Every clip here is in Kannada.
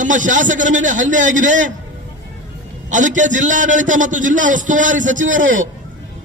ನಮ್ಮ ಶಾಸಕರ ಮೇಲೆ ಹಲ್ಲೆ ಆಗಿದೆ. ಅದಕ್ಕೆ ಜಿಲ್ಲಾಡಳಿತ ಮತ್ತು ಜಿಲ್ಲಾ ಉಸ್ತುವಾರಿ ಸಚಿವರು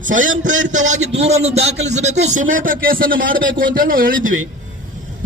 ಸ್ವಯಂ ಪ್ರೇರಿತವಾಗಿ ದೂರನ್ನು ದಾಖಲಿಸಬೇಕು, ಸುಮೋಟೋ ಕೇಸನ್ನು ಮಾಡಬೇಕು ಅಂತೇಳಿ ನಾವು ಹೇಳಿದ್ವಿ.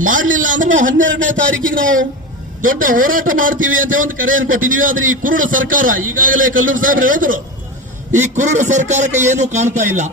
ಮಾಡಲಿಲ್ಲ ಅಂದ್ರೆ ನಾವು 12ನೇ ತಾರೀಕಿಗೆ ನಾವು ದೊಡ್ಡ ಹೋರಾಟ ಮಾಡ್ತೀವಿ ಅಂತ ಒಂದು ಕರೆಯನ್ನು ಕೊಟ್ಟಿದ್ದೀವಿ. ಆದ್ರೆ ಈ ಕುರುಡು ಸರ್ಕಾರ, ಈಗಾಗಲೇ ಕಲ್ಲೂರು ಸಾಹೇಬ್ರು ಹೇಳಿದ್ರು, ಈ ಕುರುಡು ಸರ್ಕಾರಕ್ಕೆ ಏನೂ ಕಾಣ್ತಾ ಇಲ್ಲ.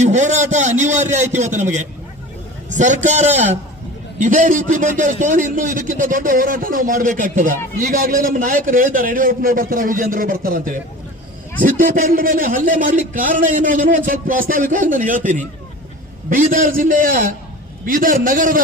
ಈ ಹೋರಾಟ ಅನಿವಾರ್ಯ ಆಯ್ತು ಇವತ್ತು ನಮಗೆ. ಸರ್ಕಾರ ಇದೇ ರೀತಿ ಮುಂದುವರಿಸಿದ್ರೆ ಇನ್ನೂ ಇದಕ್ಕಿಂತ ದೊಡ್ಡ ಹೋರಾಟ ನಾವು ಮಾಡಬೇಕಾಗ್ತದ. ಈಗಾಗಲೇ ನಮ್ಮ ನಾಯಕರು ಹೇಳಿದ್ದಾರೆ, ಯಡಿಯೂರಪ್ಪನವರು ಬರ್ತಾರ, ವಿಜೇಂದ್ರ ಬರ್ತಾರ ಅಂತೇಳಿ. ಸಿದ್ದು ಪಾಟೀಲ್ ಮೇಲೆ ಹಲ್ಲೆ ಮಾಡ್ಲಿಕ್ಕೆ ಕಾರಣ ಏನು ಅನ್ನೋದನ್ನು ಒಂದು ಸ್ವಲ್ಪ ಪ್ರಾಸ್ತಾವಿಕವಾಗಿ ನಾನು ಹೇಳ್ತೀನಿ. ಬೀದರ್ ಜಿಲ್ಲೆಯ ಬೀದರ್ ನಗರದ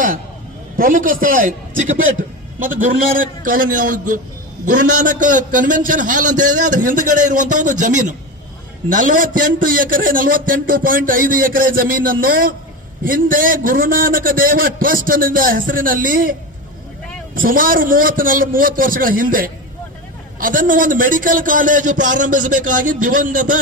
ಪ್ರಮುಖ ಸ್ಥಳ ಚಿಕ್ಕಪೇಟ್ ಮತ್ತು Guru Nanak colony, Guru Nanak convention hall ಅಂತ ಹೇಳಿದ್ರೆ ಅದ್ರ ಹಿಂದ್ಗಡೆ ಇರುವಂತಹ ಒಂದು ಜಮೀನು 48 ಎಕರೆ 48.5 ಎಕರೆ ಜಮೀನನ್ನು ಹಿಂದೆ ಗುರುನಾನಕ ದೇವ ಟ್ರಸ್ಟ್ ಹೆಸರಿನಲ್ಲಿ ಸುಮಾರು 30 ವರ್ಷಗಳ ಹಿಂದೆ ಅದನ್ನು ಒಂದು ಮೆಡಿಕಲ್ ಕಾಲೇಜು ಪ್ರಾರಂಭಿಸಬೇಕಾಗಿ ದಿವಂಗತ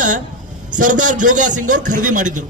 ಸರ್ದಾರ್ ಜೋಗಾ ಸಿಂಗ್ ಅವರು ಖರೀದಿ ಮಾಡಿದ್ರು.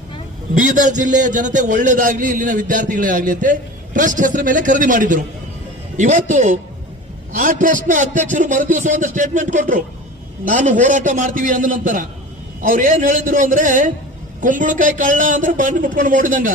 ಬೀದರ್ ಜಿಲ್ಲೆಯ ಜನತೆ ಒಳ್ಳೇದಾಗ್ಲಿ, ಇಲ್ಲಿನ ವಿದ್ಯಾರ್ಥಿಗಳಿಗಾಗ್ಲಿ ಅಂತ ಟ್ರಸ್ಟ್ ಹೆಸರ ಮೇಲೆ ಖರೀದಿ ಮಾಡಿದ್ರು. ಇವತ್ತು ಆ ಟ್ರಸ್ಟ್ ನ ಅಧ್ಯಕ್ಷರು ಮರುದಿವಸ ಒಂದು ಸ್ಟೇಟ್ಮೆಂಟ್ ಕೊಟ್ರು, ನಾನು ಹೋರಾಟ ಮಾಡ್ತೀವಿ ಅಂದ ನಂತರ. ಅವ್ರು ಏನ್ ಹೇಳಿದ್ರು ಅಂದ್ರೆ, ಕುಂಬಳಕಾಯಿ ಕಳ್ಳ ಅಂದ್ರೆ ಬಂದು ಮುಟ್ಕೊಂಡು ನೋಡಿದಂಗ,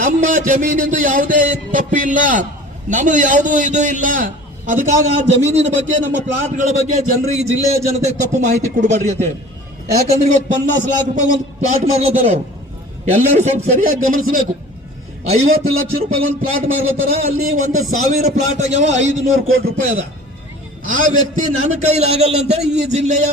ನಮ್ಮ ಜಮೀನಿಂದು ಯಾವುದೇ ತಪ್ಪು ಇಲ್ಲ, ನಮ್ದು ಯಾವುದೂ ಇದು ಇಲ್ಲ, ಅದಕ್ಕಾಗ ಆ ಜಮೀನಿನ ಬಗ್ಗೆ, ನಮ್ಮ ಪ್ಲಾಟ್ಗಳ ಬಗ್ಗೆ ಜನರಿಗೆ, ಜಿಲ್ಲೆಯ ಜನತೆಗೆ ತಪ್ಪು ಮಾಹಿತಿ ಕೊಡಬೇಡ್ರಿ ಅಂತ ಹೇಳಿ. ಯಾಕಂದ್ರೆ ಇವತ್ತು 50 ಲಕ್ಷ ರೂಪಾಯಿ ಒಂದು ಪ್ಲಾಟ್ ಮಾಡ್ಲತ್ತಾರ ಅವ್ರು. ಎಲ್ಲರೂ ಸ್ವಲ್ಪ ಸರಿಯಾಗಿ ಗಮನಿಸಬೇಕು. 50 ಲಕ್ಷ ರೂಪಾಯಿ ಒಂದು ಪ್ಲಾಟ್ ಮಾಡ್ಲತ್ತಾರ, ಅಲ್ಲಿ 1,000 ಪ್ಲಾಟ್ ಆಗ್ಯಾವ, 500 ಕೋಟಿ ರೂಪಾಯಿ ಅದ. ಆ ವ್ಯಕ್ತಿ ನನ್ನ ಕೈಲಿ ಆಗಲ್ಲ ಅಂತೇಳಿ ಈ ಜಿಲ್ಲೆಯ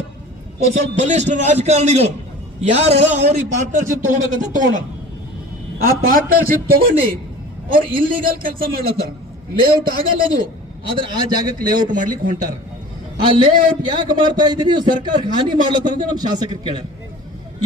ಒಂದ್ ಸ್ವಲ್ಪ ಬಲಿಷ್ಠ ರಾಜಕಾರಣಿಗಳು ಯಾರ ಅವ್ರಿಗೆ ಪಾರ್ಟ್ನರ್ಶಿಪ್ ತಗೋಬೇಕಂತ ತಗೊಂಡ. ಆ ಪಾರ್ಟ್ನರ್ಶಿಪ್ ತಗೊಂಡು ಅವ್ರು ಇಲ್ಲಿಗಲ್ ಕೆಲಸ ಮಾಡ್ಲತ್ತಾರ. ಲೇಔಟ್ ಆಗಲ್ಲ ಅದು, ಆದ್ರೆ ಆ ಜಾಗಕ್ಕೆ ಲೇಔಟ್ ಮಾಡ್ಲಿಕ್ಕೆ ಹೊಂಟಾರ. ಆ ಲೇಔಟ್ ಯಾಕೆ ಮಾಡ್ತಾ ಇದ್ದೀರಿ, ಸರ್ಕಾರಕ್ಕೆ ಹಾನಿ ಮಾಡ್ಲತ್ತಾರ ಅಂತ ನಮ್ಮ ಶಾಸಕರು ಕೇಳ್ಯಾರ.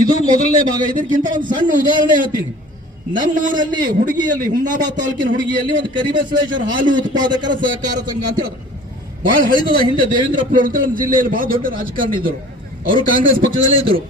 ಇದು ಮೊದಲನೇ ಭಾಗ. ಇದಕ್ಕಿಂತ ಒಂದು ಸಣ್ಣ ಉದಾಹರಣೆ ಹೇಳ್ತೀನಿ. ನಮ್ಮೂರಲ್ಲಿ ಹುಡುಗಿಯಲ್ಲಿ, ಹುಮ್ನಾಬಾದ್ ತಾಲೂಕಿನ ಹುಡುಗಿಯಲ್ಲಿ ಒಂದು ಕರಿಬಸವೇಶ್ವರ ಹಾಲು ಉತ್ಪಾದಕರ ಸಹಕಾರ ಸಂಘ ಅಂತ ಹೇಳೋದು ಬಹಳ ಹಳಿದದ. ಹಿಂದೆ ದೇವೇಂದ್ರಪ್ಪನವರು ಅಂತ ನಮ್ಮ ಜಿಲ್ಲೆಯಲ್ಲಿ ಬಹಳ ದೊಡ್ಡ ರಾಜಕಾರಣಿ ಇದ್ದರು, ಅವರು ಕಾಂಗ್ರೆಸ್ ಪಕ್ಷದಲ್ಲೇ ಇದ್ದರು.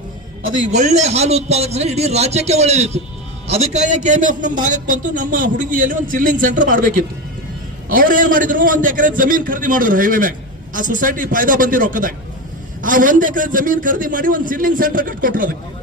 ಅದು ಒಳ್ಳೆ ಹಾಲು ಉತ್ಪಾದಕ ಸಂಘ, ಇಡೀ ರಾಜ್ಯಕ್ಕೆ ಒಳ್ಳೇದಿತ್ತು. ಅದಕ್ಕಾಗಿ KMF ನಮ್ಮ ಭಾಗಕ್ಕೆ ಬಂತು. ನಮ್ಮ ಹುಡುಗಿಯಲ್ಲಿ ಒಂದು ಚಿಲ್ಲಿಂಗ್ ಸೆಂಟರ್ ಮಾಡಬೇಕಿತ್ತು. ಅವ್ರು ಏನ್ ಮಾಡಿದ್ರು, 1 ಎಕರೆ ಜಮೀನ್ ಖರೀದಿ ಮಾಡಿದ್ರು ಹೈವೇ ಮ್ಯಾಗ, ಆ ಸೊಸೈಟಿ ಫಾಯ್ದಾ ಬಂದಿ ರೊಕ್ಕದಾಗ. ಆ 1 ಎಕರೆ ಜಮೀನ್ ಖರೀದಿ ಮಾಡಿ ಒಂದು ಚಿಲ್ಲಿಂಗ್ ಸೆಂಟರ್ ಕಟ್ಕೊಟ್ರು. ಅದಕ್ಕೆ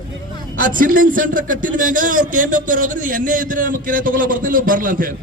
ಆ ಚಿಲ್ಲಿಂಗ್ ಸೆಂಟರ್ ಕಟ್ಟಿದ ಮ್ಯಾಗ ಅವ್ರು KMF ತರೋದ್ರೆ ಎಣ್ಣೆ ಇದ್ರೆ ನಮ್ಗೆ ಕಿರೆ ತಗೊಳ್ಳೋ ಬರ್ತಿಲ್ಲ, ಬರಲ್ಲ ಅಂತ ಹೇಳಿ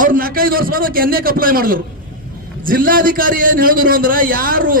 ಅವ್ರು 4-5 ವರ್ಷ बाद ಎಣ್ಣೆಗೆ ಅಪ್ಲೈ ಮಾಡಿದ್ರು. ಜಿಲ್ಲಾಧಿಕಾರಿ ಏನ್ ಹೇಳಿದ್ರು ಅಂದ್ರ, ಯಾರು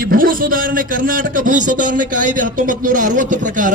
ಈ ಭೂ ಸುಧಾರಣೆ, ಕರ್ನಾಟಕ ಭೂ ಸುಧಾರಣೆ ಕಾಯ್ದೆ 1960 ಪ್ರಕಾರ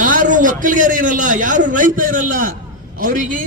ಯಾರು ಒಕ್ಕಲಿಗರ ಇರಲ್ಲ, ಯಾರು ರೈತ ಇರಲ್ಲ, ಅವರಿಗೆ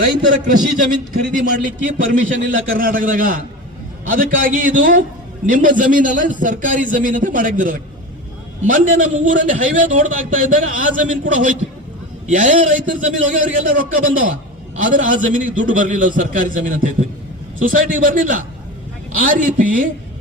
ರೈತರ ಕೃಷಿ ಜಮೀನ್ ಖರೀದಿ ಮಾಡ್ಲಿಕ್ಕೆ ಪರ್ಮಿಷನ್ ಇಲ್ಲ ಕರ್ನಾಟಕದಾಗ. ಅದಕ್ಕಾಗಿ ಇದು ನಿಮ್ಮ ಜಮೀನಲ್ಲ, ಸರ್ಕಾರಿ ಜಮೀನ್ ಅಂತ ಮಾಡಕ್ದಿರ. ಮೊನ್ನೆ ನಮ್ಮ ಊರಲ್ಲಿ ಹೈವೇ ದೊಡ್ಡದಾಗ್ತಾ ಇದ್ದಾಗ ಆ ಜಮೀನ್ ಕೂಡ ಹೋಯ್ತು. ಯಾವ ರೈತರ ಜಮೀನ್ ಹೋಗಿ ಅವರಿಗೆಲ್ಲ ರೊಕ್ಕ ಬಂದವ, ಆದ್ರೆ ಆ ಜಮೀನಿಗೆ ದುಡ್ಡು ಬರಲಿಲ್ಲ, ಸರ್ಕಾರಿ ಜಮೀನ್ ಅಂತ ಇದ್ವಿ, ಸೊಸೈಟಿಗೆ ಬರಲಿಲ್ಲ. ಆ ರೀತಿ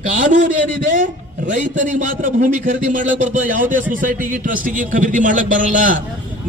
ಕಾನೂನು ಏನಿದೆ, ರೈತನಿಗೆ ಮಾತ್ರ ಭೂಮಿ ಖರೀದಿ ಮಾಡ್ಲಕ್ ಬರ್ತದೆ, ಯಾವುದೇ ಸೊಸೈಟಿಗೆ ಟ್ರಸ್ಟಿಗೆ ಖರೀದಿ ಮಾಡ್ಲಕ್ ಬರಲ್ಲ.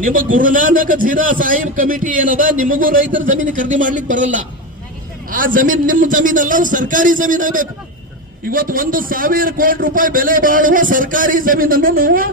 ನಿಮ್ಮ ಗುರುನಾನಕ್ ಜೀರಾ ಸಾಹಿಬ್ ಕಮಿಟಿ ಏನದ, ನಿಮಗೂ ರೈತರ ಜಮೀನು ಖರೀದಿ ಮಾಡ್ಲಿಕ್ಕೆ ಬರಲ್ಲ. ಆ ಜಮೀನ್ ನಿಮ್ಮ ಜಮೀನಲ್ಲ, ಸರ್ಕಾರಿ ಜಮೀನ್ ಆಗಬೇಕು. ಇವತ್ತು 1,000 ಕೋಟಿ ರೂಪಾಯಿ ಬೆಲೆ ಬಾಳುವ ಸರ್ಕಾರಿ ಜಮೀನನ್ನು ನಾವು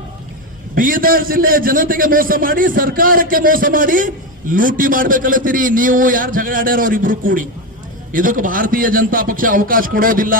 ಬೀದರ್ ಜಿಲ್ಲೆಯ ಜನತೆಗೆ ಮೋಸ ಮಾಡಿ, ಸರ್ಕಾರಕ್ಕೆ ಮೋಸ ಮಾಡಿ ಲೂಟಿ ಮಾಡ್ಬೇಕಲ್ಲತ್ತೀರಿ. ನೀವು ಯಾರು ಜಗಳ ಆಡ್ಯಾರ ಅವರಿಬ್ರು ಕೂಡಿ. ಇದಕ್ಕೆ ಭಾರತೀಯ ಜನತಾ ಪಕ್ಷ ಅವಕಾಶ ಕೊಡೋದಿಲ್ಲ.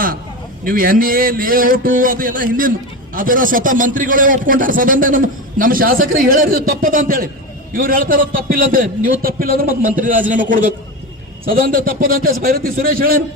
ನೀವು NA ಲೇಔಟು ಅದು ಎಲ್ಲ ಹಿಂದಿನ ಅದರ ಸ್ವತಃ ಮಂತ್ರಿಗಳೇ ಒಪ್ಕೊಂಡಾರ. ಸದನ ನಮ್ಮ ಶಾಸಕರಿಗೆ ಹೇಳಿದ್ರು ತಪ್ಪದ ಅಂತ ಹೇಳಿ, ಇವ್ರು ಹೇಳ್ತಾರ ತಪ್ಪಿಲ್ಲ ಅಂತ. ನೀವು ತಪ್ಪಿಲ್ಲ ಅಂದ್ರೆ ಮತ್ತೆ ಮಂತ್ರಿ ರಾಜೀನಾಮೆ ಕೊಡ್ಬೇಕು. ಸದನ ತಪ್ಪದಂತೆ ಭೈರತಿ ಸುರೇಶ್ ಹೇಳೇನು,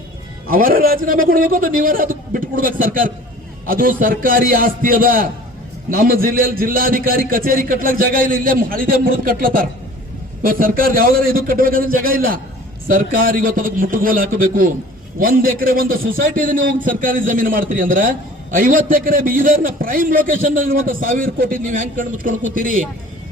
ಅವರ ರಾಜೀನಾಮೆ ಕೊಡ್ಬೇಕು ಅಂತ ನೀವರ ಅದು ಬಿಟ್ಟು ಕೊಡ್ಬೇಕು ಸರ್ಕಾರ. ಅದು ಸರ್ಕಾರಿ ಆಸ್ತಿ ಅದ. ನಮ್ಮ ಜಿಲ್ಲೆಯಲ್ಲಿ ಜಿಲ್ಲಾಧಿಕಾರಿ ಕಚೇರಿ ಕಟ್ಲಕ್ ಜಾಗ ಇಲ್ಲ, ಇಲ್ಲೇ ಹಳಿದೆ ಮುರಿದು ಕಟ್ಲತ್ತಾರ. ಇವತ್ತು ಸರ್ಕಾರ ಯಾವ್ದಾರ ಇದು ಕಟ್ಟಬೇಕಂದ್ರೆ ಜಾಗ ಇಲ್ಲ. ಸರ್ಕಾರ ಇವತ್ತು ಅದಕ್ಕೆ ಮುಟ್ಟುಗೋಲು ಹಾಕಬೇಕು. 1 ಎಕರೆ ಒಂದು ಸೊಸೈಟಿ ನೀವು ಸರ್ಕಾರಿ ಜಮೀನು ಮಾಡ್ತೀರಿ ಅಂದ್ರೆ 50 ಎಕರೆ ಬೀದರ್ನ ಪ್ರೈಮ್ ಲೊಕೇಶನ್ ಇರುವಂತ 1,000 ಕೋಟಿ ನೀವು ಹೆಂಗ್ ಕಣ್ಣು ಮುಚ್ಕೊಂಡು ಕೂತೀರಿ?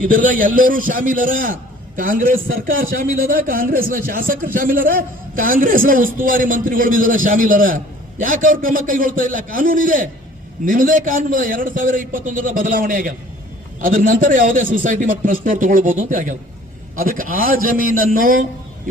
ಇದ್ರದಾಗ ಎಲ್ಲರೂ ಶಾಮೀಲರ. ಕಾಂಗ್ರೆಸ್ ಸರ್ಕಾರ ಶಾಮೀಲದ, ಕಾಂಗ್ರೆಸ್ನ ಶಾಸಕರು ಶಾಮೀಲರ, ಕಾಂಗ್ರೆಸ್ನ ಉಸ್ತುವಾರಿ ಮಂತ್ರಿಗಳು ಬೀದರ ಶಾಮೀಲರ. ಯಾಕೆ ಅವ್ರು ಕ್ರಮ ಕೈಗೊಳ್ತಾ ಇಲ್ಲ? ಕಾನೂನು ಇದೆ, ನಿಮ್ಮದೇ ಕಾನೂನು 2021 ಬದಲಾವಣೆ ಆಗ್ಯದ. ಅದ್ರ ನಂತರ ಯಾವುದೇ ಸೊಸೈಟಿ ಮತ್ತು ಟ್ರಸ್ಟ್ನವ್ರು ತಗೊಳ್ಬಹುದು ಅಂತ ಆಗ್ಯದ. ಅದಕ್ಕೆ ಆ ಜಮೀನನ್ನು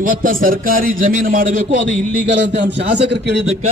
ಇವತ್ತ ಸರ್ಕಾರಿ ಜಮೀನು ಮಾಡಬೇಕು. ಅದು ಇಲ್ಲಿಗಲ್ ಅಂತ ನಮ್ಮ ಶಾಸಕರು ಕೇಳಿದ್ದಕ್ಕ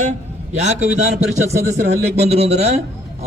ಯಾಕೆ ವಿಧಾನ ಪರಿಷತ್ ಸದಸ್ಯರು ಹಲ್ಲೆಗೆ ಬಂದ್ರು ಅಂದ್ರೆ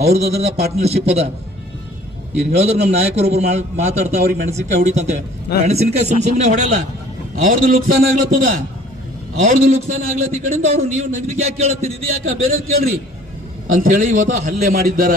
ಅವ್ರದ್ದು ಅದ್ರದ ಪಾರ್ಟ್ನರ್ಶಿಪ್ ಅದ. ಈಗ ಹೇಳಿದ್ರು ನಮ್ಮ ನಾಯಕರೊಬ್ರು ಮಾತಾಡ್ತಾ ಅವ್ರಿಗೆ ಮೆಣಸಿನಕಾಯಿ ಹೊಡಿತಂತೆ. ಮೆಣಸಿನಕಾಯಿ ಸುಮ್ಮನೆ ಹೊಡೆಯಲ್ಲ, ಅವ್ರದ್ದು ನುಕ್ಸಾನ ಆಗ್ಲತ್ತದ. ಅವ್ರದ್ದು ನುಕ್ಸಾನ ಆಗ್ಲತ್ತ ಈ ಕಡೆಯಿಂದ ಅವರು ನೀವು ನಗದಿಗೆ ಯಾಕೆ ಕೇಳತ್ತೀರಿ, ಇದು ಯಾಕೆ ಬೇರೆ ಕೇಳ್ರಿ ಅಂತ ಹೇಳಿ ಇವತ್ತು ಹಲ್ಲೆ ಮಾಡಿದ್ದಾರ.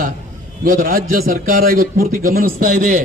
ಇವತ್ತು ರಾಜ್ಯ ಸರ್ಕಾರ ಇವತ್ತು ಪೂರ್ತಿ ಗಮನಿಸ್ತಾ ಇದೆ.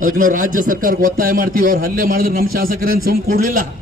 ಅದಕ್ಕೆ ನಾವು ರಾಜ್ಯ ಸರ್ಕಾರಕ್ಕೆ ಒತ್ತಾಯ ಮಾಡ್ತೀವಿ. ಅವ್ರು ಹಲ್ಲೆ ಮಾಡಿದ್ರೆ ನಮ್ಮ ಶಾಸಕರೇನು ಸುಮ್ ಕೂಡ್ಲಿಲ್ಲ.